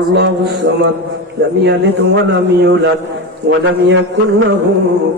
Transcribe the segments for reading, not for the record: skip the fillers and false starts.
الله الصمد لم يلد ولم يولد ولم يكن له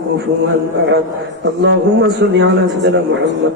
كفوا أحد اللهم صل على سيدنا محمد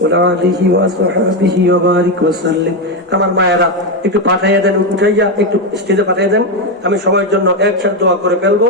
وعلى آله وصحبه وبارك وسلم আমার মায়েরা একটু পাঠাইয়া দেন, উঠাইয়া একটু স্টেজে পাঠিয়ে দেন। আমি সবার জন্য একসাথে দোয়া করে ফেলবো।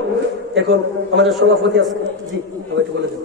এখন আমাদের সভাপতি আছে, জি একটু বলে দেন।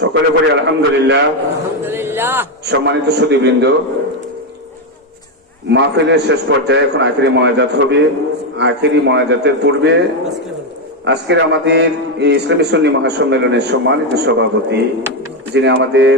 সকলে পড়ি আলহামদুলিল্লাহ। সম্মানিত সুধীবৃন্দ, মাহফিলের শেষ পর্যায়ে এখন আখিরি মোনাজাত হবে। আখিরি মোনাজাতের পূর্বে আজকের আমাদের এই ইসলামী সুন্নি মহাসম্মেলনের সম্মানিত সভাপতি, যিনি আমাদের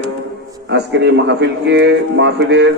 আজকের এই মাহফিলের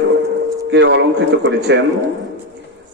অলঙ্কৃত করেছেন,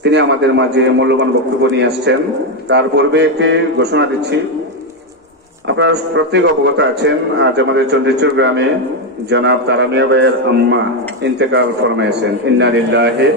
তিনি আমাদের মাঝে মূল্যবান বক্তব্য নিয়ে আসছেন। তার পূর্বে একটি ঘোষণা দিচ্ছি। আপনারা প্রত্যেক অবগত আছেন, আজ আমাদের চন্দ্রচূড় গ্রামে জনাব তারামিয়া ভাইয়ের আম্মা ইন্তেকাল ফরমাইছেন। ইন্না লিল্লাহি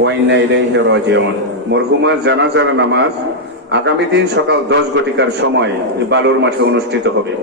ওয়া ইন্না ইলাইহি রাজিউন। মরহুমার জানাজার নামাজ আগামী দিন সকাল 10 ঘটিকার সময় বালুর মাঠে অনুষ্ঠিত হবে।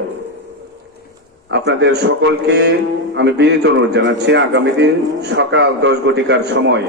আপনাদের সকলকে আমি বিনীত অনুরোধ জানাচ্ছি, আগামী দিন সকাল 10 ঘটিকার সময়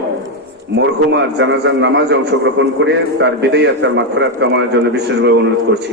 মরহুমার জানাজার নামাজে অংশগ্রহণ করে তার বিদায়ী আত্মার মাগফিরাত কামনার জন্য বিশেষভাবে অনুরোধ করছি।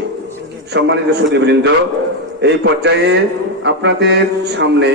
সম্মানিত সুধীবৃন্দ, এই পর্যায়ে আপনাদের সামনে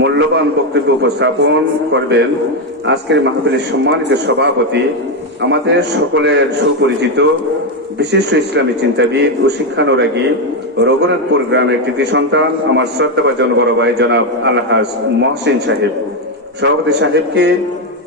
মূল্যবান বক্তব্য উপস্থাপন করবেন আজকের মাহফিলের সম্মানিত সভাপতি, আমাদের সকলের সুপরিচিত বিশিষ্ট ইসলামী চিন্তাবিদ ও শিক্ষানুরাগী, রঘুনাথপুর গ্রামের কৃতি সন্তান, আমার শ্রদ্ধাভাজন বড় ভাই জনাব আলহাজ মহসিন সাহেব। সভাপতি সাহেবকে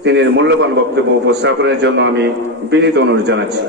তিনি মূল্যবান বক্তব্য উপস্থাপনের জন্য আমি বিনীত অনুরোধ জানাচ্ছি।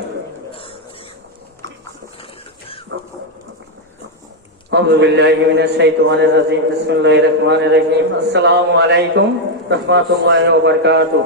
أعوذ بالله من الشيطان الرجيم بسم الله الرحمن الرحيم السلام عليكم ورحمة الله وبركاته।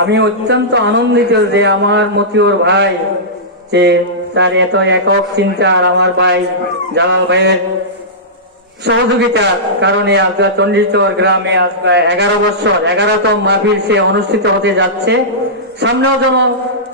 আমি অত্যন্ত আনন্দিত যে আমার মতিউর ভাই, যে তার এত একক চিন্তা আর আমার ভাই জালাল ভাইয়ের সহযোগিতার কারণে আজ চণ্ডীচর গ্রামে আজ প্রায় 11 বছর 11তম মাহফিল সে অনুষ্ঠিত হতে যাচ্ছে। সামনেও যেন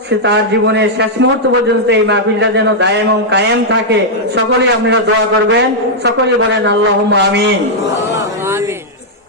সে তার জীবনের শেষ মুহূর্ত পর্যন্ত এই মাহফিলটা যেন দায়েম এবং কায়েম থাকে। সকলেই আপনারা দোয়া করবেন, সকলেই বলেন আল্লাহুম্মা আমিন।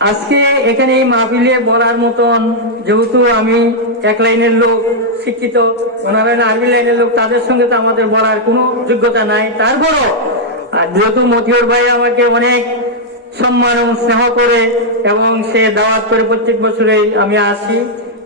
আজকে এখানে এই মাহফিলে বলার মতন, যেহেতু আমি এক লাইনের লোক, শিক্ষিত, ওনারা আরবি লাইনের লোক, তাদের সঙ্গে তো আমাদের বলার কোনো যোগ্যতা নাই। তারপরও আর যেহেতু মতিউর ভাই আমাকে অনেক সম্মান এবং স্নেহ করে এবং সে দাওয়াত করে প্রত্যেক বছরেই আমি আসি,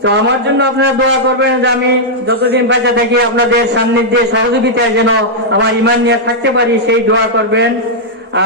তো আমার জন্য আপনারা দোয়া করবেন যে আমি যতদিন বেঁচে থাকি আপনাদের সান্নিধ্যে সহযোগিতায় যেন আমার ঈমান নিয়ে থাকতে পারি, সেই দোয়া করবেন।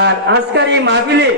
আর আজকের এই মাহফিলে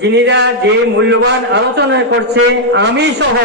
যিনিরা যে মূল্যবান আলোচনা করছে, আমি সহ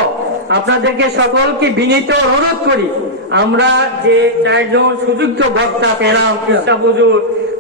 আপনাদেরকে সকলকে বিনীত অনুরোধ করি, আমরা যে 4 জন সুযোগ্য বক্তা পেলাম, কৃষ্ণা হুজুর,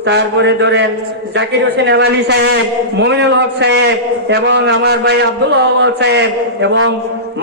তারপরে ধরেন জাকির হোসেন আলী সাহেব, মমিনুল হক সাহেব এবং আমার ভাই আব্দুল্লাহ আওয়াল সাহেব, এবং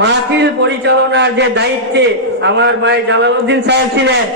মাহফিল পরিচালনার যে দায়িত্বে আমার ভাই জালালউদ্দিন সাহেব ছিলেন,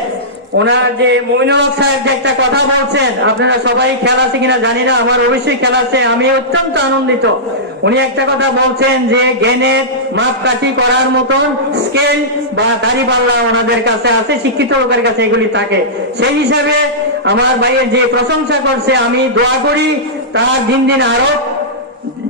ওনার যে মমিনুল হক সাহেব যে একটা কথা বলছেন, আপনারা সবাই খেয়াল আছে কিনা জানি না, আমার অবশ্যই খেয়াল আছে। আমি অত্যন্ত আনন্দিত। উনি একটা কথা বলছেন যে জ্ঞানের মাপকাঠি করার মতন স্কেল বা দাড়িপাল্লা ওনাদের কাছে আছে, শিক্ষিত লোকের কাছে এগুলি থাকে। সেই হিসাবে আমার ভাইয়ের যে প্রশংসা করছে, আমি দোয়া করি তার দিন দিন আরো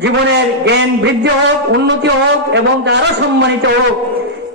জীবনের জ্ঞান বৃদ্ধি হোক, উন্নতি হোক এবং আরো সম্মানিত হোক।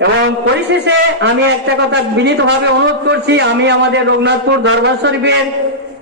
এবং পরিশেষে আমি একটা কথা বিনীতভাবে অনুরোধ করছি, আমি আমাদের রঘুনাথপুর দরবার শরীফের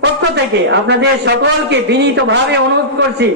পক্ষ থেকে আপনাদের সকলকে বিনীতভাবে অনুরোধ করছি,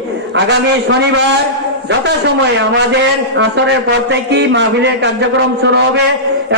আগামী শনিবার যথাসময়ে আমাদের আসরের পর থেকেই মাহফিলের কার্যক্রম শুরু হবে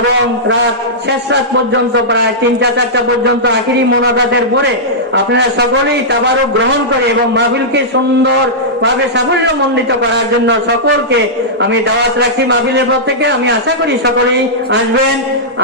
এবং শেষ রাত পর্যন্ত প্রায় 3টা-4টা পর্যন্ত আখিরি মোনাজাতের পরে আপনারা সকলেই তাবারুক গ্রহণ করে এবং মাহফিলকে সুন্দরভাবে সাফল্যমণ্ডিত করার জন্য সকলকে আমি দাওয়াত রাখছি মাহফিলের পর থেকে। আমি আশা করি সকলেই আসবেন।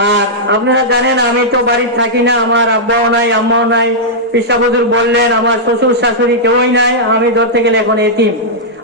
আর আপনারা জানেন আমি তো বাড়িতে থাকি না, আমার আব্বাও নাই, আম্মাও নাই, পিসা হুজুর বললেন আমার শ্বশুর শাশুড়ি কেউই নাই, আমি ধরতে গেলে এখন এতিম।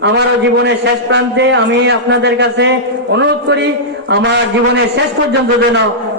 আমারও জীবনের শেষ প্রান্তে আমি আপনাদের কাছে অনুরোধ করি, আমার জীবনের শেষ পর্যন্ত যেন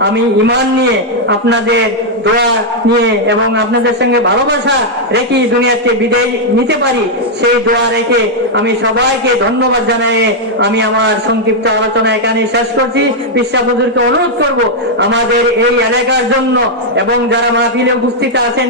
আমি ঈমান নিয়ে আপনাদের দোয়া নিয়ে এবং আপনাদের সঙ্গে ভালোবাসা রেখে দুনিয়াতে বিদায় নিতে পারি, সেই দোয়া রেখে আমি সবাইকে ধন্যবাদ জানাই আমি আমার সংক্ষিপ্ত আলোচনা এখানে শেষ করছি। বিশ্বাস হুজুরকে অনুরোধ করব আমাদের এই এলাকার জন্য এবং যারা মাহফিলে উপস্থিত আছেন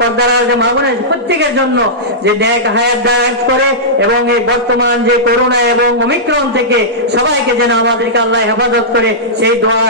পর্দার যে মা বোনের প্রত্যেকের জন্য যে নেক হায়াত দারাজ করে এবং এই বর্তমান যে করোনা এবং ওমিক্রন থেকে সবাইকে যেন আমাদেরকে আল্লাহ হেফাজত করে, সেই দোয়া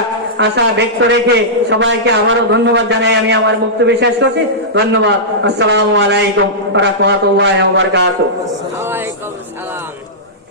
আশা ব্যক্ত রেখে সবাইকে আবারও ধন্যবাদ জানাই আমি আমার বক্তব্য শেষ করছি। ধন্যবাদ। আসসালামু আলাইকুম ওয়া রাহমাতুল্লাহি ওয়া বারাকাতুহু।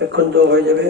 এখন তো হয়ে যাবে।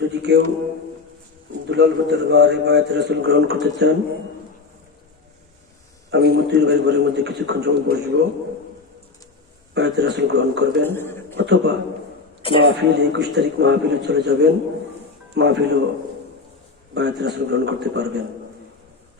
যদি কেউ দুলালপুর দরবারে বায়াত রাসূল গ্রহণ করতে চান, আমি মুদ্দির ভাই ঘরের মধ্যে কিছুক্ষণ সময় বসবো, বায়াত রাসূল গ্রহণ করবেন, অথবা মাহফিল 21 তারিখ মাহফিলে চলে যাবেন, মাহফিলও বায়াত রাসূল গ্রহণ করতে পারবেন।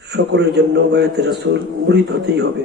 সকলের জন্য বায়াত রাসূল মুরিদ হতেই হবে।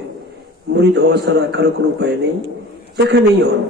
মুরিদ হওয়া ছাড়া কারো কোনো উপায় নেই। যেখানেই হন,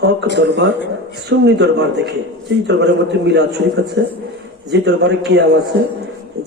হক দরবার, সুন্নি দরবার দেখে, যেই দরবারের মধ্যে মিলাদ শরীফ আছে, যে দরবারে কিয়াম আছে,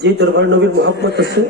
যে দরবারে নবীর মহব্বত আছে,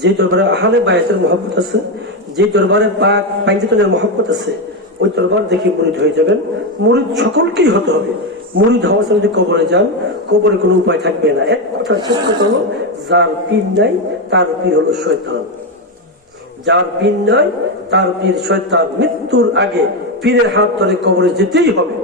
যে দরবারে আহলে বায়াতের মহব্বত আছে, যে দরবারে পাক পাঞ্জাতনের মহব্বত আছে, ওই দরবার দেখে মুরিদ হয়ে যাবেন। মুরিদ সকলকেই হতে হবে। মুরিদ হওয়া ছাড়া যদি কবরে যান, কবরে কোনো উপায় থাকবে না। এক কথা শেষ কথা হলো, যার পীর নাই তার পীর হলো শয়তান। যার পীর নাই তার পীর শয়তান। মৃত্যুর আগে পীরের হাত ধরে কবরে যেতেই হবে।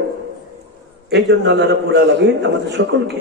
এই জন্য আল্লাহ রাব্বুল আলামিন আমাদের সকলকে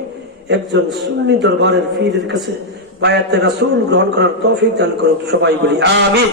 একজন সুন্নি দরবারের পীরের কাছে বায়াতে রাসূল গ্রহণ করার তৌফিক দান করুন। সবাই বলি আমিন,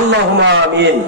আল্লাহুম্মা আমিন।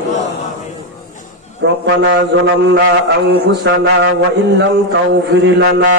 ربنا ظلمنا أنفسنا وإن لم تغفر لنا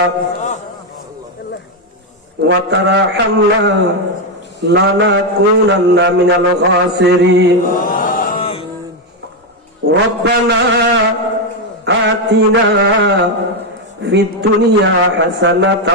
وترحمنا لنكونن من الخاسرين ربنا آتنا في الدنيا حسنة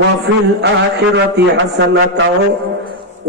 وفي الآخرة حسنة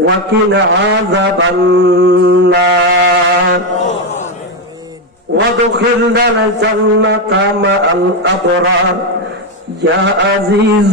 وقنا عذاب النار وادخلنا الجنة مع الأبرار يا عزيز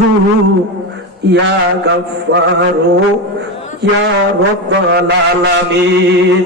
يا غفار يا رب العالمين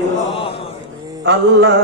আল্লাহ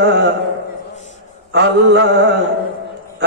আল্লাহ,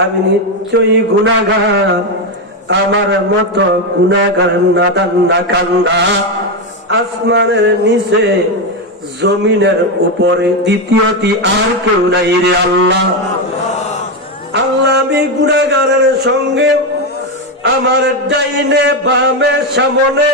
আমি নিশ্চয়ই গুনাহগার, আমার মতো গুনাহগার নাদান নাকান্দা আসমানের নিচে জমিনের উপরে দ্বিতীয়টি আর কেউ নাই রে আল্লাহ। আল্লাহ, আমি গুনাহগারের সঙ্গে আমার ডাইনে বামে সামনে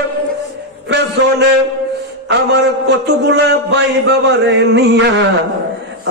পেছনে আমার কতগুলা ভাই বাবারে নিয়া,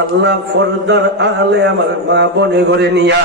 আল্লাহ পর্দার আড়ালে আমার মা বোনে ঘরে নিয়া,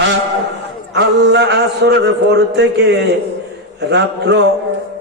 আল্লাহ আসরের পর থেকে রাত্র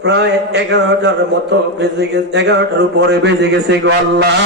প্রায় 11টার মতো বেজে গেছে, 11টার উপরে বেজে গেছে গো আল্লাহ।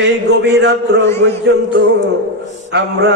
এই গভীর রাত্র পর্যন্ত আমরা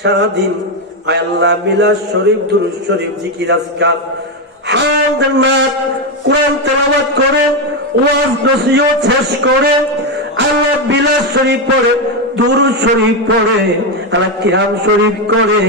সারাদিন আয় আল্লাহ মিলাদ শরীফ, দুরূদ শরীফ, জিকির আজকার, হামদ নাত, কোরআন তেলাওয়াত করে, ওয়াজ নসিহত শেষ করে, আল্লাহ বিলাস শরীফ পড়ে, দুরূদ শরীফ পড়ে, আল্লাহ কিরাম শরীফ করে,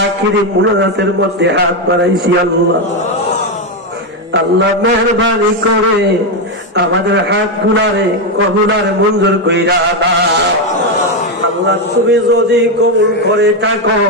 আখিরি মুনাজাতের মধ্যে হাত বাড়াইছি আল্লাহ। আল্লাহ মেহরবানি করে আমাদের হাত গুলারে কবুলার মঞ্জুর কইরা দাও আল্লাহ। তুমি যদি কবুল করে থাকো,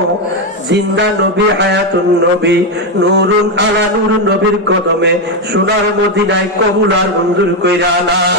জিন্দা নবী, হায়াতুন নবী, নূরুন আলা নূর নবীর কদমে সোনার মদিনায় কবুলার মঞ্জুর কইরা দাও।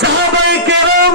সাহাবায়ে কেরাম,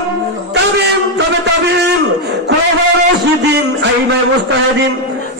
তাবিঈন, তবে তাবিঈন, খুলাফায়ে রাশিদিন, আইমায়ে মুজতাহিদিন,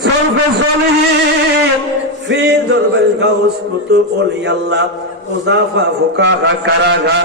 সালফে সালিহিন, ফির দরবারে গাউস কুতুব ওলি আল্লাহ, মুজাফা ফুকাহা কারাগা,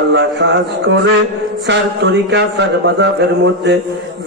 আল্লাহ খাস করে চার তরিকা, চার মাযহাবের মধ্যে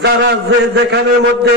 যারা যে যেখানের মধ্যে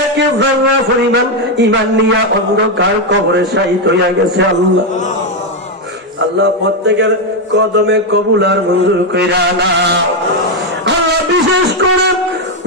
এক যারা পরিমাণ ঈমান নিয়ে অন্ধকার কবরে শাহীদ হইয়া গেছে আল্লাহ, আল্লাহ প্রত্যেকের কদমে কবুল আর মঞ্জুর কইরা নাও আল্লাহ। বিশেষ করে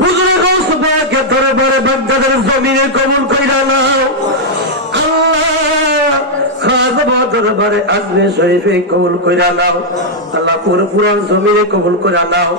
হুজুরে গাউস পাকের দরবারে বাগদাদের জমিনে কবুল কইরা নাও আল্লাহ। খাস দরবারে আজমির শরীফে কবুল কইরা নাও আল্লাহ, পুরপুরার জমিনে কবুল কইরা নাও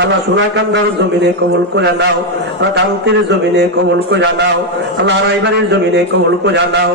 আল্লাহ, সোনাকান্দার জমিনে কবুল কইরা নাও আল্লাহ, ডাংতির জমিনে কবুল কইরা নাও আল্লাহ, রায়বাড়ির জমিনে কবুল কইরা নাও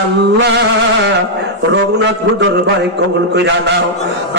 আল্লাহ, রঘুনাথপুর দরবারে কবুল কইরা নাও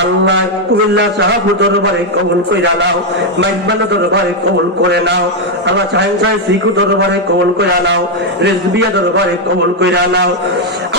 আল্লাহ, কুমিল্লা শাহপুর দরবারে কবুল কইরা নাও, মাইকবান্না দরবারে কবুল করে নাও আল্লাহ, শাহিনশাহ শিখু দরবারে কবুল কইরা নাও, রেজবিয়া দরবারে কবুল কইরা নাও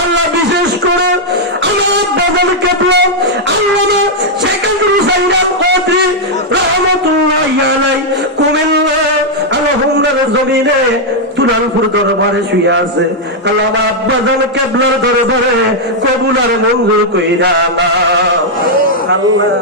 আল্লাহ। বিশেষ করে আমার বাজার কেবলা আল্লামা শেখ আব্দুল হুসাইন কাদরী রাহমাতুল্লাহি আলাইহি কুমিল্লা আল্লাহ হুমরার জমিনে তুরানপুর দরবারে শুয়ে আছে আল্লাহ, আমার বাজার কেবলার দরবারে কবুল আর মঞ্জুর কইরা নাও আল্লাহ।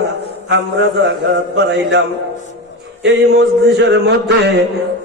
আমরা জাকাত বাড়াইলাম, এই মজলিসের মধ্যে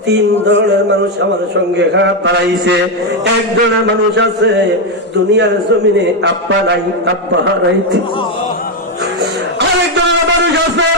3 ধরনের মানুষ আমার সঙ্গে হাত বাড়াইছে। এক ধরনের মানুষ আছে দুনিয়ার জমিনে আব্বা নাই, আব্বা হারাইতে। আরেক ধরনের মানুষ আছে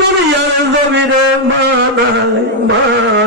দুনিয়ার জমিনে মা নাই, মা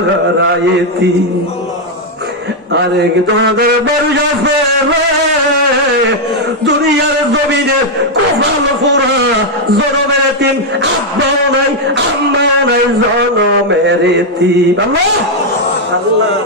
হারাইতি। আরেক ধরনের মানুষ আছে দুনিয়ার জমিনে কুফাল ফুরা জনমের তিন, আব্বাও নাই আম্মা নাই জনমের তিন। আল্লাহ আল্লাহ,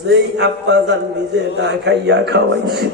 যেই আব্বা জান নিজে না খাইয়া খাওয়াইছে,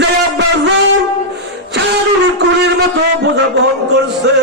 যে আব্বা জান শারীরিক কুড়ির মতো বোঝা বহন করছে,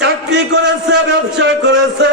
চাকরি করেছে, ব্যবসা করেছে,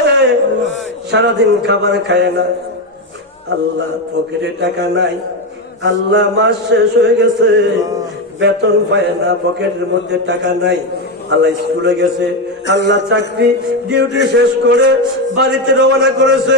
সারাদিন খাবার খায় না, আল্লাহ পকেটে টাকা নাই, আল্লাহ মাস শেষ হয়ে গেছে, বেতন পায় না, পকেটের মধ্যে টাকা নাই, আল্লাহ স্কুলে গেছে, আল্লাহ চাকরি ডিউটি শেষ করে বাড়িতে রওনা করেছে,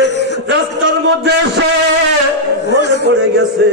রাস্তার মধ্যে এসে মনে পড়ে গেছে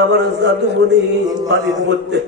আমার জাদুমণি বাড়ির মধ্যে,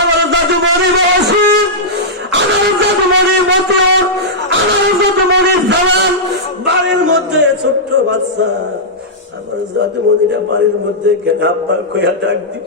আমার জাদুমণি বসে, আমার জাদুমণি মতো, আমার জাদুমণি জালাল বাড়ির মধ্যে, ছোট্ট বাচ্চা আমার জাদুমণিরা বাড়ির মধ্যে কেন আব্বা কইয়া ডাক দিব,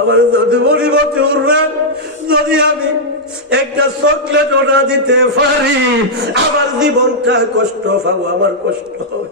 আমার জাদুমণি মতো উঠবেন, যদি আমি একটা চকলেট অর্ডার দিতে পারি আমার জীবনটা কষ্ট পাবো, আমার কষ্ট হবে।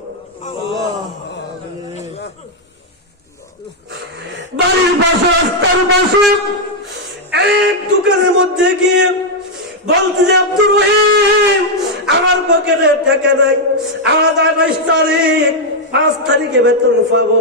বাড়ির পাশে রাস্তার পাশে এক দোকানের মধ্যে গিয়ে বলতে যে আব্দুর রহিম আমার পকেটে টাকা নাই, আমার 28 তারিখ 5 তারিখে বেতন পাবো,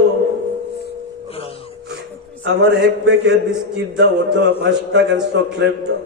আমার 1 প্যাকেট বিস্কিট দাও অথবা 5 টাকার চকলেট দাও।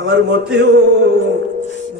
আমার মতেও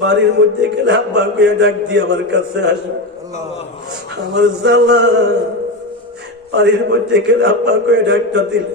বাড়ির মধ্যে গেলে আব্বা কইয়া ডাক দিয়ে আমার কাছে আসবে, আমার জ্বালা বাড়ির মধ্যে গেলে আব্বা কইয়া ডাকটা দিলে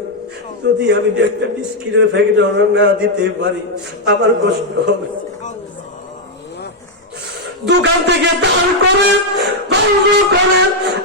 যদি আমি একটা বিস্কিটের প্যাকেট অর্ডার না দিতে পারি আমার কষ্ট হবে। দোকান থেকে দান করে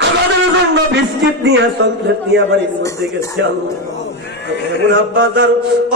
আমাদের জন্য বিস্কিট নিয়ে চকলেট নিয়ে বাড়ির মধ্যে গেছে। এমন আব্বা তার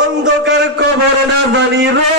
অন্ধকার কবরে না জানি রে,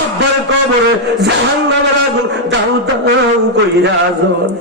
আব্বার কবরে জাহান্নামের আগুন দাউ দাউ কইরা জ্বলে।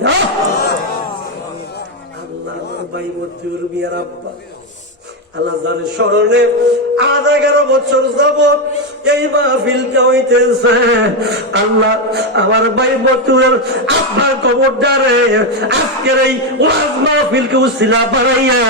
আল্লাহ আমার ভাই মতিউর মিয়ার আব্বা আল্লাহ জানে স্মরণে 11 বছর যাবত এই মাহফিলটা হইতেছে। আল্লাহ আমার ভাই মতিউরের আব্বার কবরটারে আজকের এই ওয়াজ মাহফিলকে উসিলা বানাইয়া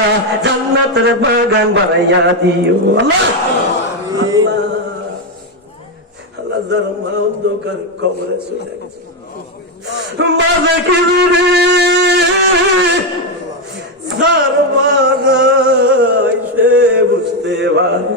জান্নাতের বাগান বানাইয়া দিও আল্লাহ। আল্লাহ আল্লাহ যার মা অন্ধকার কবরে চলে গেছে, মাঝে কি যার মারাই সে বুঝতে পারে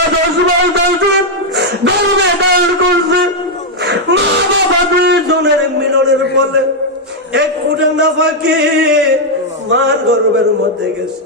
10 বার গর্বে দাঁড় করছে, মা বাবা 2 জনের মিলনের ফলে 1 ফুটের নাফাকে মার গর্বের মধ্যে গেছে।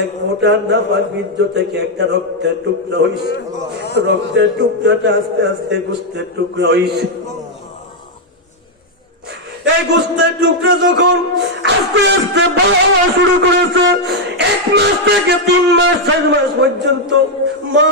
1 ফুটার নাফাক বীর্য থেকে একটা রক্তের টুকরা হয়েছে, রক্তের টুকরাটা আস্তে আস্তে গোস্তের টুকরা হয়েছে। এই গোস্তের টুকরা যখন আস্তে আস্তে বড় হওয়া শুরু করেছে, 1 মাস থেকে 3 মাস 4 মাস পর্যন্ত মা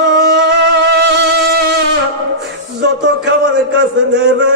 যত খাবারের কাছে নেয় রে,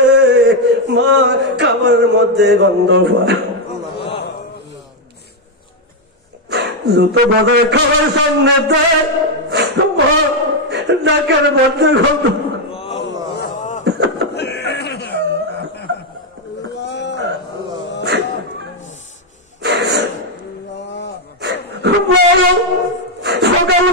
মা খাবারের মধ্যে গন্ধ পায়, যত বাজারে খাবার সামনে দেয় মা নাকের মধ্যে গন্ধ।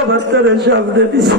খাবারটারে সামনে দিছে,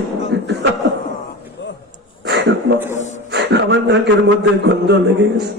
আমার নাকের মধ্যে গন্ধ লেগে গেছে,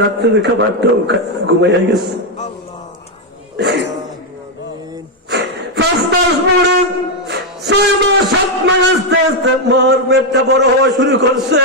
রাত্রের খাবারটাও ঘুমাইয়া গেছে। 5 মাস পরে 6 মাস 7 মাস আস্তে আস্তে মার পেটটা বড় হওয়া শুরু করছে।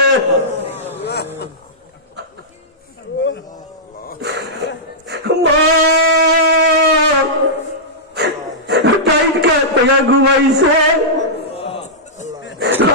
ঘুমাইছে,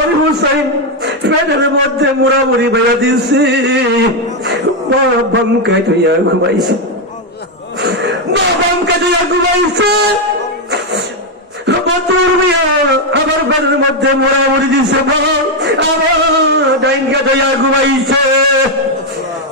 আমি হুসাইন পেটের মধ্যে মুড়ামুড়ি বেড়া দিয়েছি, মা বাম কাটিয়া ঘুমাইছে, মা বাম কাটিয়া ঘুমাইছে, আমার পেটের মধ্যে মুড়ামুড়ি দিছে, মা আমার ডাইন কাটিয়া ঘুমাইছে,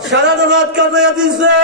সারাটা রাত কাটাইয়া দিছে,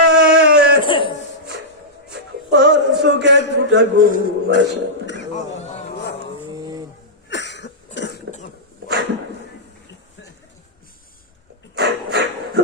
আর চোখে ফুটা ঘুম আসে।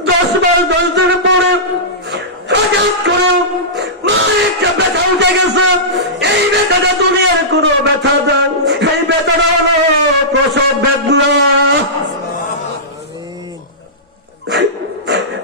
দশ দিন পরে হঠাৎ করে মার একটা ব্যথা উঠে গেছে। এই ব্যথাটা দুনিয়ার কোনো ব্যথা দেন, এই ব্যথাটা হলো প্রসব বেদনা।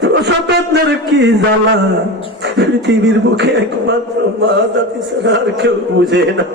প্রসব বেদনার কি জ্বালা পৃথিবীর মুখে একমাত্র মা দাদি ছাড়া আর কেউ বুঝে না।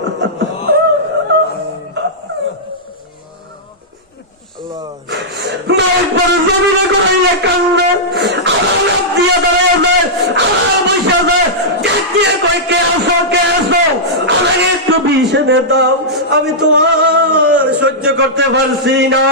আমি তো আর সহ্য করতে পারছি না।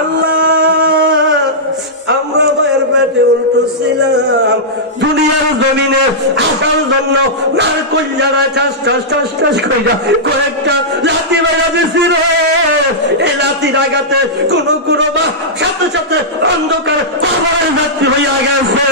আল্লাহ, আমরা মায়ের পেটে উল্টো ছিলাম, দুনিয়ার জমিনে আসার জন্য মার কল্যাণা চাষ টাস টাস টাস কইরা কয়েকটা লাথি মেরা দিছিল। এই লাথির আঘাতে কোন কোন মা সাথে সাথে অন্ধকার কবরের যাত্রী হইয়া গেছে।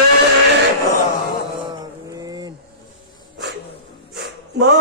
মা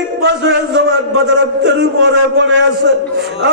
এক বছরের জমাট বাঁধা রক্তের উপরে পড়ে আছে,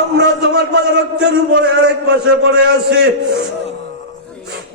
আমরা জমাট বাঁধা রক্তের উপরে আরেক পাশে পড়ে আছি।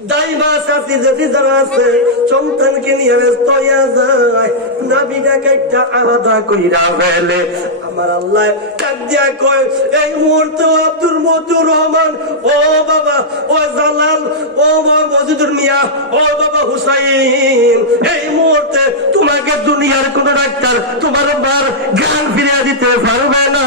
দাইমা চাচি জেঠি যারা আছে সন্তানকে নিয়ে ব্যস্ত হইয়া যায়, নাবিটাকে একটা আলাদা কইরা ফেলে। আমার আল্লাহ ডাক দিয়া কয়, এই মুহূর্তে আব্দুল মতিউর রহমান, ও বাবা, ও জালাল, ও মজিদুর মিয়া, ও বাবা হুসাইন, এই মুহূর্তে তোমাকে দুনিয়ার কোন ডাক্তার তোমার বার জ্ঞান ফিরিয়ে দিতে পারবে না।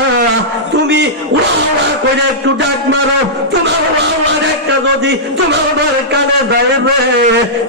তুমি ওয়া করে একটু ডাক মারো, তোমার ওয়ার একটা যদি তোমার বার কানে যাইবে,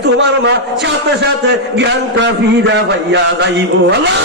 তোমার মা সাথে সাথে জ্ঞানটা ফিরা পাইয়া যাইব। আল্লাহ,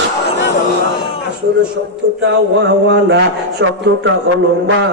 আসলে শব্দটা ওয়া না, শব্দটা হলো মা।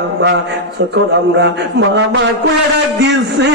যখন আমরা মা করে ডাক দিয়েছি,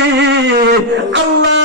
আল্লাহ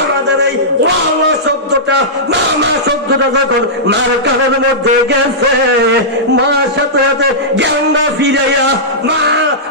আমাদের এই ওয়া শব্দটা, মা শব্দটা যখন মার কানের মধ্যে গেছে, মার সাথে সাথে জ্ঞানটা ফিরাইয়া মা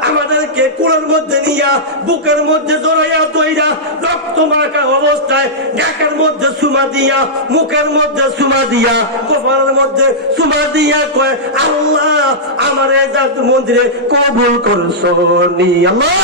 আমাদেরকে কোলের মধ্যে নিয়া বুকের মধ্যে জড়াইয়া তৈরা রক্ত মাখা অবস্থায় ডাকের মধ্যে সুমা দিয়া, মুখের মধ্যে সুমা দিয়া, কপালের মধ্যে সুমা দিয়া কয়, আল্লাহ আমার এই জাত মন্দিরে কবুল করছো নি। আল্লাহ,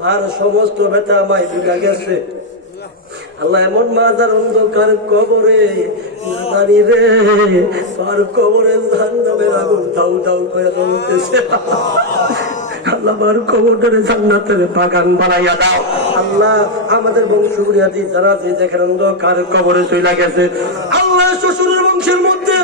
মার সমস্ত ব্যথা মাই ঢুকা গেছে। আল্লাহ, এমন মাজার অন্ধকার কবরে জানি রে, তার কবরে জাহান্নামের আগুন দাউ দাউ করে জ্বলতেছে। আল্লাহ, আমার কবরটারে জান্নাতের বাগান বানাইয়া দাও। আল্লাহ, আমাদের বংশগুলিয়াদি যারা যে দেখেন অন্ধকার কবরে চইলা গেছে, আল্লাহ শ্বশুরের বংশের মধ্যে,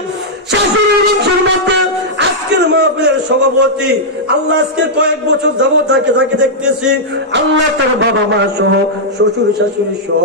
শাশুড়ির বংশের মধ্যে আজকের মাহফিলের সভাপতি, আল্লাহ আজকে কয়েক বছর যাবত তাকে দেখতেছি, আল্লাহ তার বাবা মা সহ শ্বশুর শাশুড়ি সহ,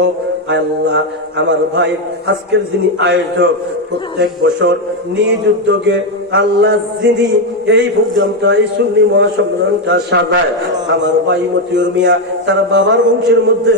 আল্লাহ আমার ভাই আজকের যিনি আয়োজক, প্রত্যেক বছর নিজ উদ্যোগে আল্লাহ যিনি এই প্রোগ্রামটা, এই সুন্নি মহাসম্মেলনটা সাজায়, আমার ভাই মতিউর মিয়া তার বাবার বংশের মধ্যে,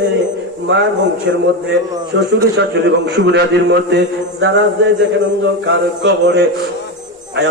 মার বংশের মধ্যে, শ্বশুর শাশুড়ি বংশগুলিয়াদির মধ্যে যারা যে দেখেন অন্ধকার কবরে,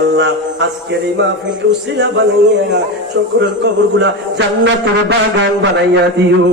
আল্লাহ আজকের এই মাহফিলকে উসিলা বানাইয়া সকলের কবরগুলা জান্নাতের বাগান বানাইয়া দিও।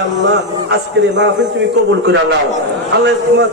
আল্লাহ আজকের এই মাহফিল তুমি কবুল করে নাও। আল্লাহ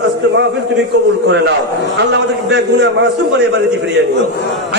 আজকের মাহফিল তুমি কবুল করে নাও। আল্লাহ আমাদেরকে বেগুনাহ মাসুম বানিয়ে বাড়িতে ফিরিয়ে নিও।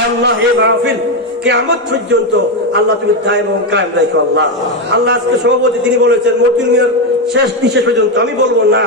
আল্লাহ এই মাহফিল কিয়ামত পর্যন্ত আল্লাহ তুমি দায়েম এবং কায়েম রাখো। আল্লাহ আল্লাহ আজকে সভাপতি তিনি বলেছেন মতিউর মিয়ার শেষ নিঃশ্বাস পর্যন্ত। আমি বলবো না,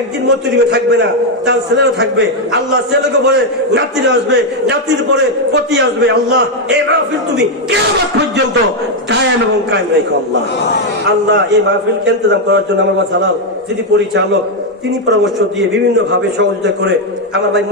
একদিন মতুরিমে থাকবে না, তার ছেলেরা থাকবে। আল্লাহ ছেলেকে পরে নাতিরা আসবে, নাতির পরে পতি আসবে। আল্লাহ এই মাহফিল তুমি কিয়ামত পর্যন্ত কায়েম এবং কায়েম রেখো আল্লাহ। আল্লাহ এই মাহফিলকে ইন্তজাম করার জন্য আমার জালাল যিনি পরিচালক, তিনি পরামর্শ দিয়ে বিভিন্ন ভাবে সহযোগিতা করে আমার ভাই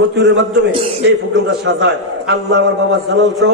মতিউরের মাধ্যমে এই প্রোগ্রামটা সাজায়। আল্লাহ আমার বাবা জালাল সহ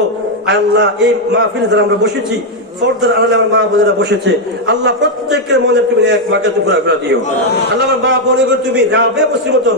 আল্লাহ এই মাহফিলে যারা আমরা বসেছি, ফর্দার আড়ালে আমার মা বোনেরা বসেছে, আল্লাহ প্রত্যেকের মনে তুমি এক মাকে পুরা করে দিও। আল্লাহ আমার মা বোনের তুমি রাবে মুসলিমতন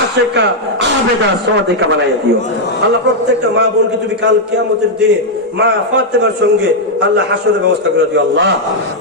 আশেকা আবেদা সাদিকা বানাইয়া দিও। আল্লাহ প্রত্যেকটা মা বোনকে তুমি কাল কিয়ামতের দিনে মা ফাতেমার সঙ্গে আল্লাহ হাসরের ব্যবস্থা করে দিও আল্লাহ।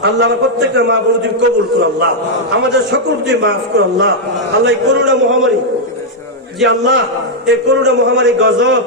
আল্লাহ আমার প্রত্যেকটা মা বোন তুমি কবুল করো আল্লাহ, আমাদের সকলকে তুমি মাফ করো আল্লাহ। আল্লাহ এই করোনা মহামারী, জি আল্লাহ এই করোনা মহামারী গজব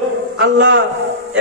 আল্লাহ,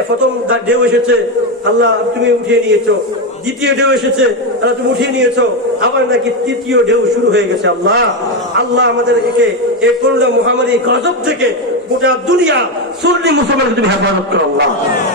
প্রথম ঢেউ এসেছে আল্লাহ তুমি উঠিয়ে নিয়েছো, দ্বিতীয় ঢেউ এসেছে আল্লাহ তুমি উঠিয়ে নিয়েছো, আবার নাকি তৃতীয় ঢেউ শুরু হয়ে গেছে আল্লাহ। আল্লাহ আমাদের একে এই করোনা মহামারী গজব থেকে গোটা দুনিয়া সুন্নি মুসলমান তুমি হেফাজত করো আল্লাহ।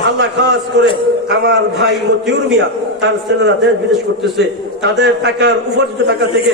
আল্লাহ খাস করে আমার ভাই মতিউর মিয়া, তার ছেলেরা দেশ বিদেশ করতেছে, তাদের টাকার উপার্জিত টাকা থেকে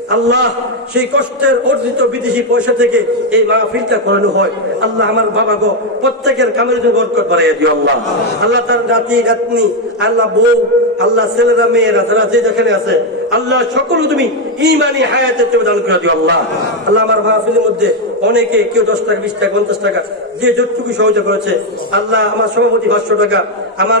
আল্লাহ সেই কষ্টের অর্জিত বিদেশি পয়সা থেকে এই মাহফিলটা করানো হয়। আল্লাহ আমার বাবা গো প্রত্যেকের কামের জন্য বরকত বাড়াইয়া দিও আল্লাহ। আল্লাহ তার নাতি নাতনি, আল্লাহ বউ, আল্লাহ ছেলেরা মেয়েরা যারা যে যেখানে আছে আল্লাহ সকল তুমি ইমানি হায়াতের তুমি দান করে দিও আল্লাহ। আল্লাহ আমার মাহফিলের মধ্যে অনেকে কেউ 10 টাকা 20 টাকা 50 টাকা যে যতটুকু সহযোগিতা করেছে আল্লাহ, আমার সভাপতি 500 টাকা, আমার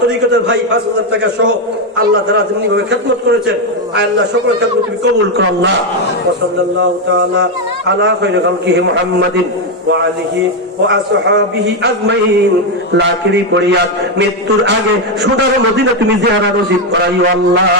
তরিকতের ভাই 5000 টাকা সহ আল্লাহ যারা যেমনি ভাবে খেদমত করেছেন আল্লাহ সকলের খেদমত তুমি কবুল করো আল্লাহ। সাল্লাল্লাহু তাআলা আলা খায়রি খালকিহি মুহাম্মাদিন ওয়া আলিহি ওয়া আসহাবিহি আজমাইন। লাকিরি পড়িয়া মৃত্যুর আগে সুদার মদিনা তুমি জিয়ারত নসিব করাইও আল্লাহ।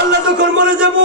আল্লাহ যখন মরে যাব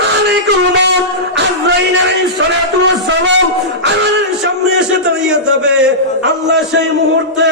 মালিকুল মউত আজরাইল আলাইহিস সালাতু ওয়াস সালাম আমাদের সামনে এসে দাঁড়িয়ে যাবে। আল্লাহ সেই মুহূর্তে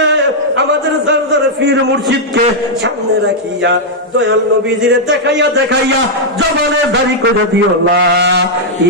আমাদের জারদার পীর মুর্শিদকে সামনে রাখিয়া দয়াল নবীজিরে দেখাইয়া দেখাইয়া জবানে দাঁড়ি করে দিও লা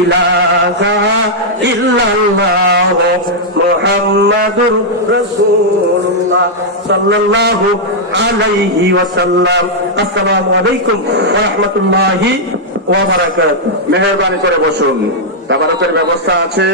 ইলাহা ইল্লাল্লাহ মুহাম্মাদুর রাসূলুল্লাহ সাল্লাল্লাহু আলাইহি ওয়াসাল্লাম। আসসালামু আলাইকুম ওয়া রাহমাতুল্লাহি ওয়া বারাকাতুহু। মেহেরবানি করে বসুন, তাবারকের ব্যবস্থা আছে।